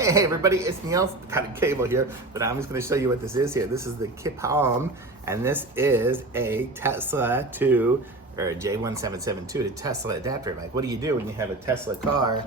Hey everybody, it's Neil. Got a cable here, but I'm just going to show you what this is here. This is the Kipalm, and this is a Tesla to, or J1772 to Tesla adapter. Like, what do you do when you have a Tesla car,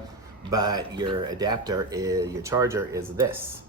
but your adapter is, your charger is this?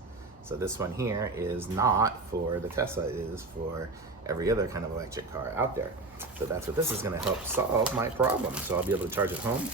So this one here is not for the Tesla, it is for every other kind of electric car out there. So that's what this is going to help solve my problem. So I'll be able to charge at home.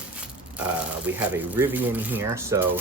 We have a Rivian here, so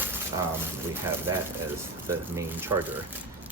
we have that as the main charger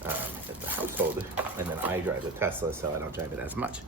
at the household. And then I drive the Tesla, so I don't drive it as much.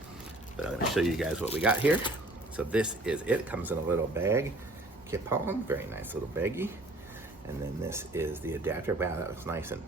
But I'm going to show you guys what we got here. So this is it. It comes in a little bag, Kipalm, very nice little baggie. And then this is the adapter. Wow, that looks nice and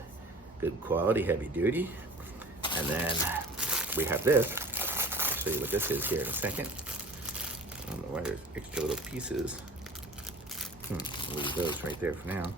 good quality, heavy duty. And then we have this. I'll show you what this is here in a second. I don't know why there's extra little pieces. I'll leave those right there for now.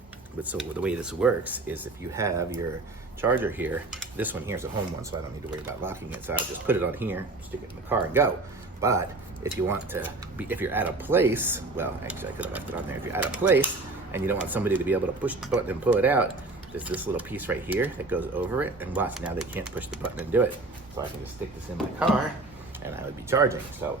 But so the way this works is if you have your charger here, this one here is a home one, so I don't need to worry about locking it. So I'll just put it on here, stick it in the car and go. But if you want to be, if you're at a place, well, actually I could have left it on there. If you're at a place and you don't want somebody to be able to push the button and pull it out, there's this little piece right here that goes over it, and watch, now they can't push the button and do it. So I can just stick this in my car and I would be charging. So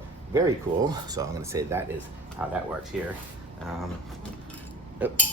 very cool. So I'm gonna say that is how that works here.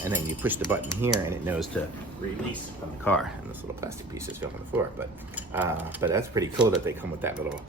And then you push the button here and it knows to release from the car, and this little plastic piece just fell on the floor. But that's pretty cool that they come with that little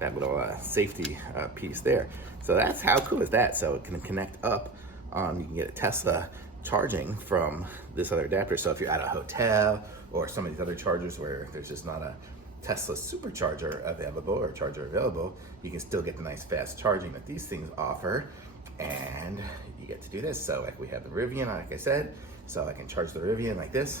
safety piece there. So that's how cool is that. So it can connect up on, you can get a Tesla charging from this other adapter. So if you're at a hotel or some of these other chargers where there's just not a Tesla supercharger available or charger available, you can still get the nice fast charging that these things offer, and you get to do this. So like we have the Rivian, like I said, so I can charge the Rivian like this,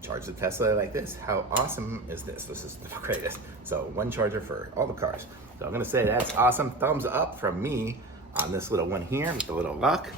charge the Tesla like this. How awesome is this? This is the greatest. So one charger for all the cars. So I'm gonna say that's awesome. Thumbs up from me on this little one here with the little lock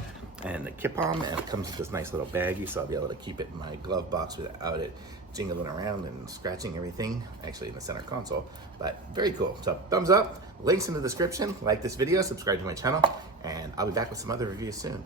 and the Kipalm, and it comes with this nice little baggie, so I'll be able to keep it in my glove box without it jingling around and scratching everything, actually in the center console. But very cool. So thumbs up, links in the description, like this video, subscribe to my channel, and I'll be back with some other reviews soon.